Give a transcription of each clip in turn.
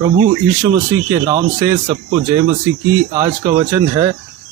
प्रभु यीशु मसीह के नाम से सबको जय मसीह की। आज का वचन है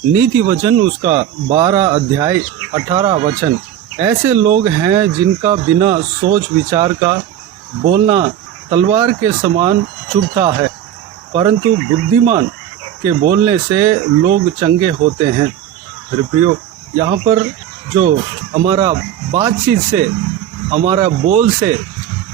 नीति वचन उसका 12 अध्याय 18 वचन। ऐसे लोग हैं जिनका बिना सोच विचार का बोलना तलवार के समान चुभता है, परंतु बुद्धिमान के बोलने से लोग चंगे होते हैं। मेरे प्रियो, यहाँ पर जो हमारा बातचीत से, हमारा बोल से,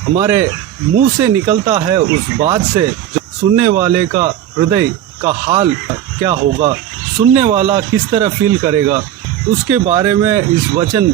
हमारे मुंह से निकलता है, उस बात से जो सुनने वाले का हृदय का हाल क्या होगा, सुनने वाला किस तरह फील करेगा, उसके बारे में इस वचन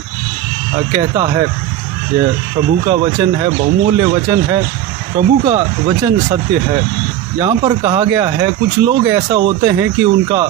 कहता है। ये प्रभु का वचन है, बहुमूल्य वचन है, प्रभु का वचन सत्य है। यहाँ पर कहा गया है कुछ लोग ऐसा होते हैं कि उनका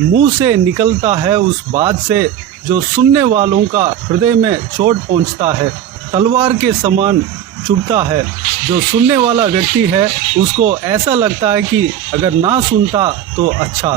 मुंह से निकलता है उस बात से जो सुनने वालों का हृदय में चोट पहुँचता है, तलवार के समान चुभता है। जो सुनने वाला व्यक्ति है उसको ऐसा लगता है कि अगर ना सुनता तो अच्छा।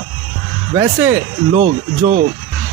वैसे लोग जो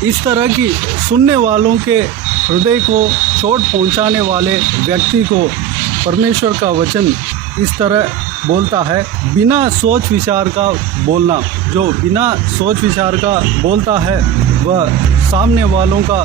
इस तरह की सुनने वालों के हृदय को चोट पहुंचाने वाले व्यक्ति को परमेश्वर का वचन इस तरह बोलता है, बिना सोच विचार का बोलना। जो बिना सोच विचार का बोलता है वह सामने वालों का,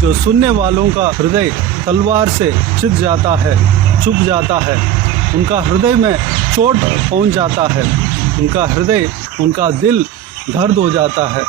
जो सुनने वालों का हृदय तलवार से चुभ जाता है, उनका हृदय में चोट पहुंच जाता है, उनका हृदय, उनका दिल दर्द हो जाता है,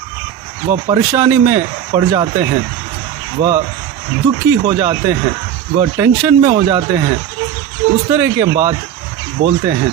वह परेशानी में पड़ जाते हैं, वह दुखी हो जाते हैं, वह टेंशन में हो जाते हैं, उस तरह के बात बोलते हैं।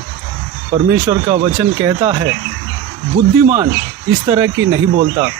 परमेश्वर का वचन कहता है बुद्धिमान इस तरह की नहीं बोलता।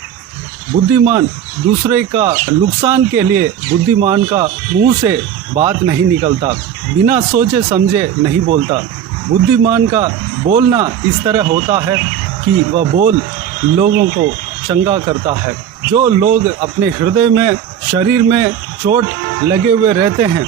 बुद्धिमान दूसरे का नुकसान के लिए बुद्धिमान का मुंह से बात नहीं निकलता, बिना सोचे समझे नहीं बोलता। बुद्धिमान का बोलना इस तरह होता है कि वह बोल लोगों को चंगा करता है। जो लोग अपने हृदय में, शरीर में चोट लगे हुए रहते हैं,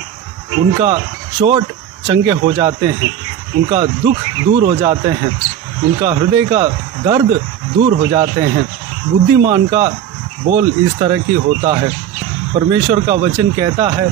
उनका चोट चंगे हो जाते हैं, उनका दुख दूर हो जाते हैं, उनका हृदय का दर्द दूर हो जाते हैं। बुद्धिमान का बोल इस तरह की होता है। परमेश्वर का वचन कहता है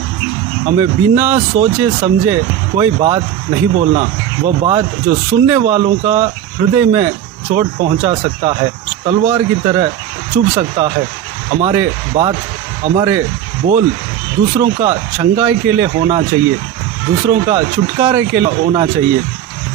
हमें बिना सोचे समझे कोई बात नहीं बोलना। वह बात जो सुनने वालों का हृदय में चोट पहुंचा सकता है, तलवार की तरह चुभ सकता है। हमारे बात, हमारे बोल दूसरों का चंगाई के लिए होना चाहिए, दूसरों का छुटकारे के लिए होना चाहिए।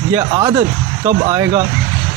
यह आदत कब आएगा?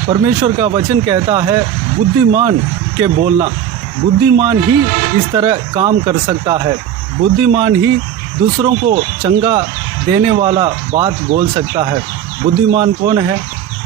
परमेश्वर का वचन कहता है बुद्धिमान के बोलना। बुद्धिमान ही इस तरह काम कर सकता है, बुद्धिमान ही दूसरों को चंगा देने वाला बात बोल सकता है। बुद्धिमान कौन है?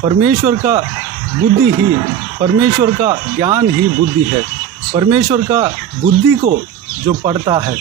परमेश्वर का बुद्धि ही, परमेश्वर का ज्ञान ही बुद्धि है। परमेश्वर का बुद्धि को जो पढ़ता है,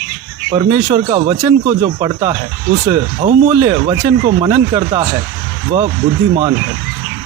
परमेश्वर का वचन को जो पढ़ता है, उस बहुमूल्य वचन को मनन करता है, वह बुद्धिमान है।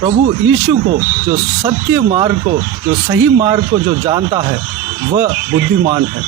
प्रभु यीशु को, जो सत्य मार्ग को, जो सही मार्ग को जो जानता है, वह बुद्धिमान है।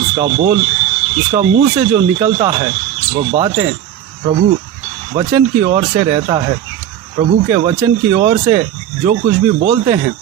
उसका बोल, उसका मुंह से जो निकलता है, वह बातें प्रभु वचन की ओर से रहता है। प्रभु के वचन की ओर से जो कुछ भी बोलते हैं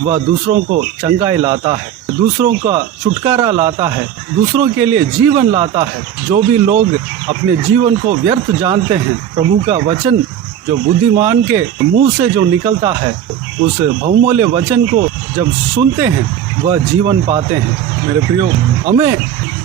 वह दूसरों को चंगाई लाता है, दूसरों का छुटकारा लाता है, दूसरों के लिए जीवन लाता है। जो भी लोग अपने जीवन को व्यर्थ जानते हैं, प्रभु का वचन जो बुद्धिमान के मुंह से जो निकलता है, उस बहुमूल्य वचन को जब सुनते हैं वह जीवन पाते हैं। मेरे प्रियो, हमें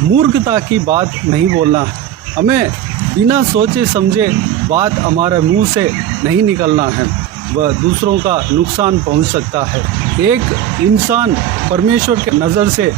मूर्खता की बात नहीं बोलना है, हमें बिना सोचे समझे बात हमारे मुंह से नहीं निकलना है, वह दूसरों का नुकसान पहुंच सकता है। एक इंसान परमेश्वर के नज़र से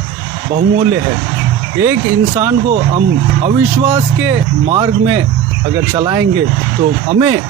बहुमूल्य है। एक इंसान को हम अविश्वास के मार्ग में अगर चलाएंगे तो हमें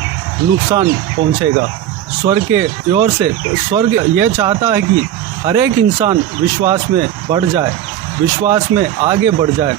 नुकसान पहुंचेगा। स्वर्ग के ओर से स्वर्ग यह चाहता है कि हर एक इंसान विश्वास में बढ़ जाए, विश्वास में आगे बढ़ जाए,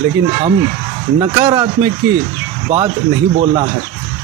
लेकिन हम नकारात्मक की बात नहीं बोलना है,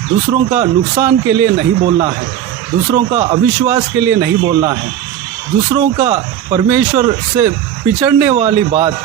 दूसरों का नुकसान के लिए नहीं बोलना है, दूसरों का अविश्वास के लिए नहीं बोलना है, दूसरों का परमेश्वर से पिछड़ने वाली बात,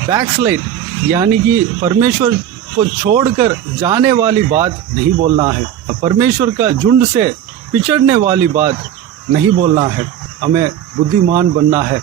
बैकस्लाइड यानी कि परमेश्वर को छोड़कर जाने वाली बात नहीं बोलना है, परमेश्वर का झुंड से पिछड़ने वाली बात नहीं बोलना है। हमें बुद्धिमान बनना है,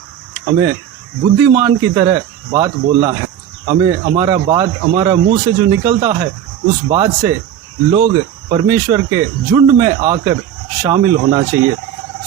हमें बुद्धिमान की तरह बात बोलना है। हमें हमारा मुंह से जो निकलता है, उस बात से लोग परमेश्वर के झुंड में आकर शामिल होना चाहिए,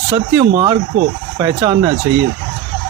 सत्य मार्ग को पहचानना चाहिए,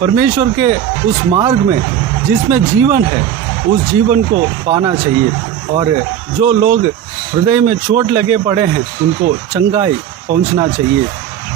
परमेश्वर के उस मार्ग में जिसमें जीवन है उस जीवन को पाना चाहिए। और जो लोग हृदय में चोट लगे पड़े हैं उनको चंगाई पहुंचना चाहिए,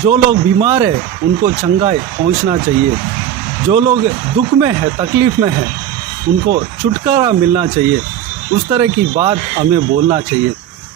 जो लोग बीमार हैं उनको चंगाई पहुंचना चाहिए, जो लोग दुख में है, तकलीफ़ में है, उनको छुटकारा मिलना चाहिए। उस तरह की बात हमें बोलना चाहिए।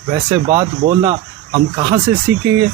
वैसे बात बोलना हम कहाँ से सीखेंगे?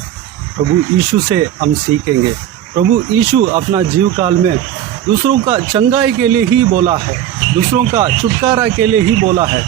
प्रभु यीशु से हम सीखेंगे। प्रभु यीशु अपना जीव काल में दूसरों का चंगाई के लिए ही बोला है, दूसरों का छुटकारा के लिए ही बोला है,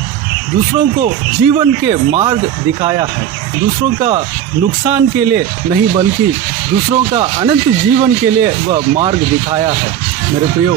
दूसरों को जीवन के मार्ग दिखाया है, दूसरों का नुकसान के लिए नहीं बल्कि दूसरों का अनंत जीवन के लिए वह मार्ग दिखाया है। मेरे प्रियो,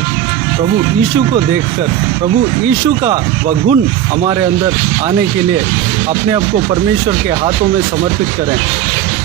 प्रभु यीशु को देखकर प्रभु यीशु का वह गुण हमारे अंदर आने के लिए अपने आप को परमेश्वर के हाथों में समर्पित करें।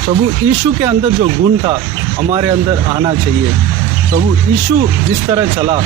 प्रभु यीशु के अंदर जो गुण था हमारे अंदर आना चाहिए। प्रभु यीशु जिस तरह चला,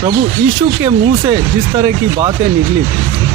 प्रभु यीशु के मुंह से जिस तरह की बातें निकली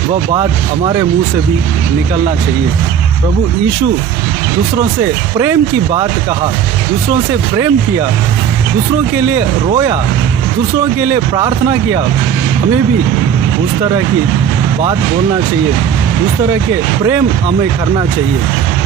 वह बात हमारे मुंह से भी निकलना चाहिए। प्रभु यीशु दूसरों से प्रेम की बात कहा, दूसरों से प्रेम किया, दूसरों के लिए रोया, दूसरों के लिए प्रार्थना किया। हमें भी उस तरह की बात बोलना चाहिए, उस तरह के प्रेम हमें करना चाहिए,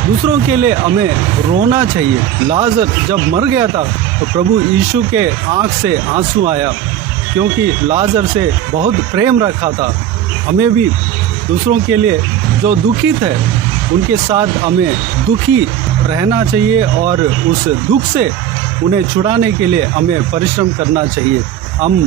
दूसरों के लिए हमें रोना चाहिए। लाजर जब मर गया था तो प्रभु यीशु के आँख से आंसू आया, क्योंकि लाजर से बहुत प्रेम रखा था। हमें भी दूसरों के लिए जो दुखित है उनके साथ हमें दुखी रहना चाहिए और उस दुख से उन्हें छुड़ाने के लिए हमें परिश्रम करना चाहिए। हम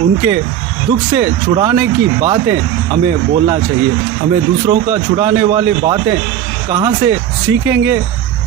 उनके दुख से छुड़ाने की बातें हमें बोलना चाहिए। हमें दूसरों का छुड़ाने वाली बातें कहाँ से सीखेंगे,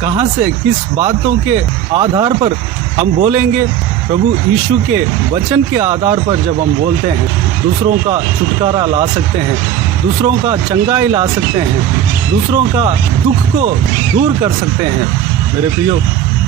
कहाँ से, किस बातों के आधार पर हम बोलेंगे? प्रभु यीशु के वचन के आधार पर जब हम बोलते हैं दूसरों का छुटकारा ला सकते हैं, दूसरों का चंगाई ला सकते हैं, दूसरों का दुख को दूर कर सकते हैं। मेरे प्रियो,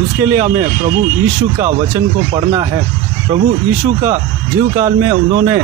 उसके लिए हमें प्रभु यीशु का वचन को पढ़ना है। प्रभु यीशु का जीव काल में उन्होंने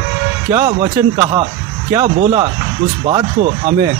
क्या वचन कहा, क्या बोला, उस बात को हमें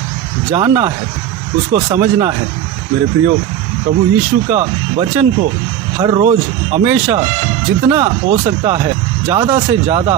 जानना है, उसको समझना है। मेरे प्रियो, प्रभु यीशु का वचन को हर रोज़ हमेशा जितना हो सकता है ज़्यादा से ज़्यादा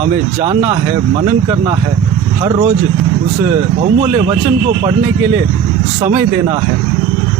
हमें जानना है, मनन करना है। हर रोज़ उस बहुमूल्य वचन को पढ़ने के लिए समय देना है।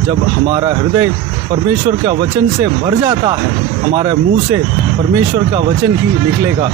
जब हमारा हृदय परमेश्वर का वचन से भर जाता है, हमारे मुंह से परमेश्वर का वचन ही निकलेगा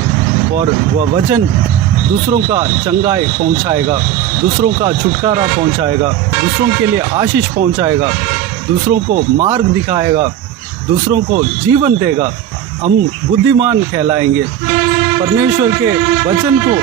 और वह वचन दूसरों का चंगाई पहुंचाएगा, दूसरों का छुटकारा पहुंचाएगा, दूसरों के लिए आशीष पहुंचाएगा, दूसरों को मार्ग दिखाएगा, दूसरों को जीवन देगा। हम बुद्धिमान कहलाएंगे। परमेश्वर के वचन को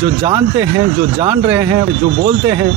जो जानते हैं, जो जान रहे हैं, जो बोलते हैं,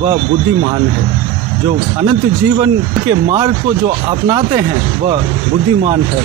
वह बुद्धिमान है। जो अनंत जीवन के मार्ग को जो अपनाते हैं वह बुद्धिमान है।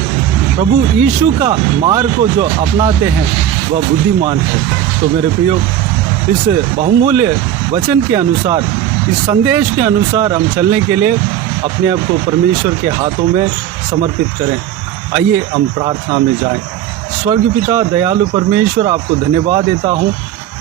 प्रभु यीशु का मार्ग को जो अपनाते हैं वह बुद्धिमान है। तो मेरे प्रियो, इस बहुमूल्य वचन के अनुसार, इस संदेश के अनुसार हम चलने के लिए अपने आप को परमेश्वर के हाथों में समर्पित करें। आइए हम प्रार्थना में जाएं। स्वर्ग पिता दयालु परमेश्वर, आपको धन्यवाद देता हूँ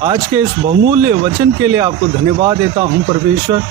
आज के इस बहुमूल्य वचन के लिए। आपको धन्यवाद देता हूँ परमेश्वर,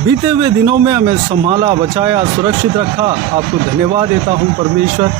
बीते हुए दिनों में हमें संभाला, बचाया, सुरक्षित रखा। आपको धन्यवाद देता हूँ परमेश्वर,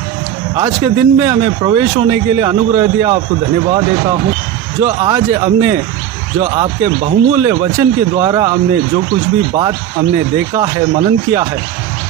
आज के दिन में हमें प्रवेश होने के लिए अनुग्रह दिया। आपको धन्यवाद देता हूँ जो आज हमने, जो आपके बहुमूल्य वचन के द्वारा हमने जो कुछ भी बात हमने देखा है, मनन किया है,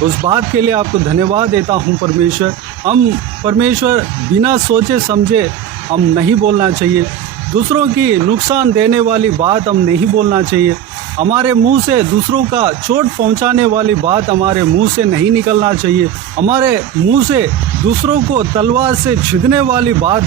उस बात के लिए आपको धन्यवाद देता हूँ परमेश्वर। हम परमेश्वर बिना सोचे समझे हम नहीं बोलना चाहिए, दूसरों की नुकसान देने वाली बात हम नहीं बोलना चाहिए, हमारे मुंह से दूसरों का चोट पहुंचाने वाली बात हमारे मुंह से नहीं निकलना चाहिए, हमारे मुंह से दूसरों को तलवार से छिदने वाली बात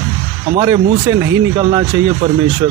हमारे मुंह से नहीं निकलना चाहिए परमेश्वर।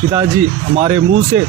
पिताजी, हमारे मुंह से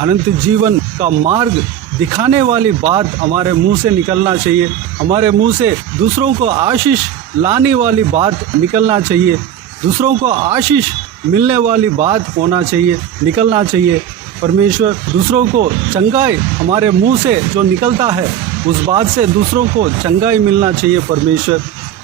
अनंत जीवन का मार्ग दिखाने वाली बात हमारे मुंह से निकलना चाहिए, हमारे मुंह से दूसरों को आशीष लाने वाली बात निकलना चाहिए, दूसरों को आशीष मिलने वाली बात होना चाहिए, निकलना चाहिए परमेश्वर। दूसरों को चंगाई हमारे मुंह से जो निकलता है उस बात से दूसरों को चंगाई मिलना चाहिए परमेश्वर।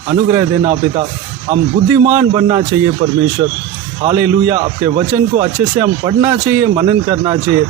अनुग्रह देना पिता, हम बुद्धिमान बनना चाहिए परमेश्वर। हालेलुया। आपके वचन को अच्छे से हम पढ़ना चाहिए, मनन करना चाहिए,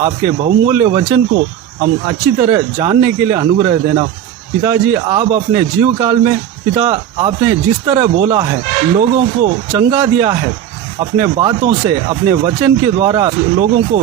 आपके बहुमूल्य वचन को हम अच्छी तरह जानने के लिए अनुग्रह देना। पिताजी आप अपने जीव काल में पिता आपने जिस तरह बोला है, लोगों को चंगा दिया है, अपने बातों से अपने वचन के द्वारा लोगों को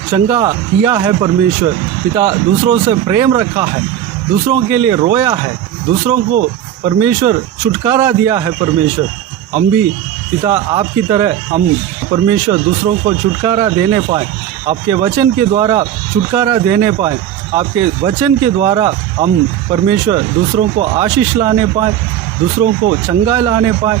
चंगा किया है परमेश्वर। पिता दूसरों से प्रेम रखा है, दूसरों के लिए रोया है, दूसरों को परमेश्वर छुटकारा दिया है परमेश्वर। हम भी पिता आपकी तरह हम परमेश्वर दूसरों को छुटकारा देने पाए, आपके वचन के द्वारा छुटकारा देने पाए, आपके वचन के द्वारा हम परमेश्वर दूसरों को आशीष लाने पाए, दूसरों को चंगा लाने पाए,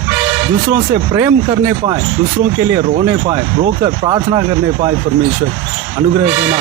दूसरों से प्रेम करने पाए, दूसरों के लिए रोने पाए, रोकर प्रार्थना करने पाए। परमेश्वर अनुग्रह देना।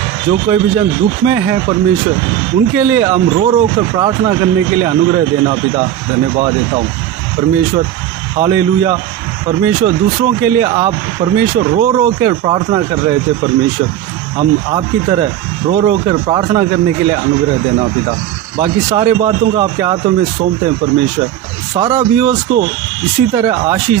जो कोई भी जन दुख में है परमेश्वर, उनके लिए हम रो रो कर प्रार्थना करने के लिए अनुग्रह देना। पिता धन्यवाद देता हूँ परमेश्वर। हालेलुया। परमेश्वर दूसरों के लिए आप परमेश्वर रो रो कर प्रार्थना कर रहे थे परमेश्वर, हम आपकी तरह रो रो कर प्रार्थना करने के लिए अनुग्रह देना पिता। बाकी सारे बातों का आपके हाथों में सौंपते हैं परमेश्वर। सारा व्यूअर्स को इसी तरह आशीष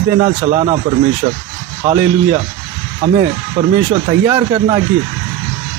देना, चलाना परमेश्वर। हालेलुया। हमें परमेश्वर तैयार करना कि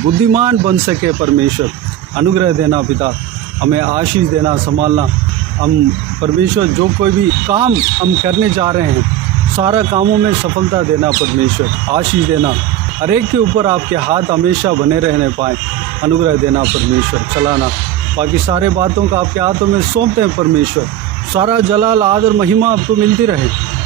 बुद्धिमान बन सके परमेश्वर। अनुग्रह देना पिता, हमें आशीष देना, संभालना। हम परमेश्वर जो कोई भी काम हम करने जा रहे हैं, सारा कामों में सफलता देना परमेश्वर। आशीष देना, हर एक के ऊपर आपके हाथ हमेशा बने रहने पाए। अनुग्रह देना परमेश्वर, चलाना। बाकी सारे बातों का आपके हाथों में सौंपते हैं परमेश्वर। सारा जलाल, आदर, महिमा आपको मिलती रहे।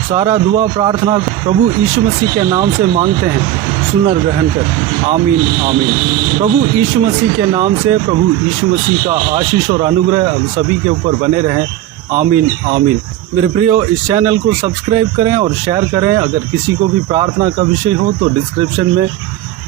सारा दुआ प्रार्थना प्रभु यीशु मसीह के नाम से मांगते हैं, सुनर ग्रहण कर। आमीन आमीन। प्रभु यीशु मसीह के नाम से प्रभु यीशु मसीह का आशीष और अनुग्रह हम सभी के ऊपर बने रहें। आमीन आमीन। मेरे प्रियो, इस चैनल को सब्सक्राइब करें और शेयर करें। अगर किसी को भी प्रार्थना का विषय हो तो डिस्क्रिप्शन में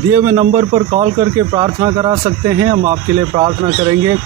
दिए हुए नंबर पर कॉल करके प्रार्थना करा सकते हैं। हम आपके लिए प्रार्थना करेंगे।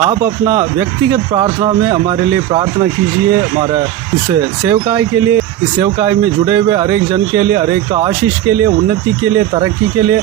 आप अपना व्यक्तिगत प्रार्थना में हमारे लिए प्रार्थना कीजिए। हमारा इस सेवकाई के लिए, इस सेवकाई में जुड़े हुए हर एक जन के लिए, हर एक का आशीष के लिए, उन्नति के लिए, तरक्की के लिए,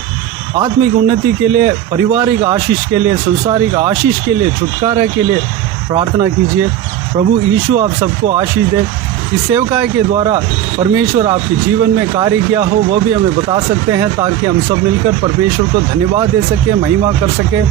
आत्मिक उन्नति के लिए, पारिवारिक आशीष के लिए, सांसारिक आशीष के लिए, छुटकारा के लिए प्रार्थना कीजिए। प्रभु यीशु आप सबको आशीष दे। इस सेवकाई के द्वारा परमेश्वर आपके जीवन में कार्य किया हो वह भी हमें बता सकते हैं, ताकि हम सब मिलकर परमेश्वर को धन्यवाद दे सके, महिमा कर सके।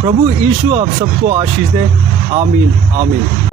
प्रभु यीशु आप सबको आशीष दे। आमीन आमीन।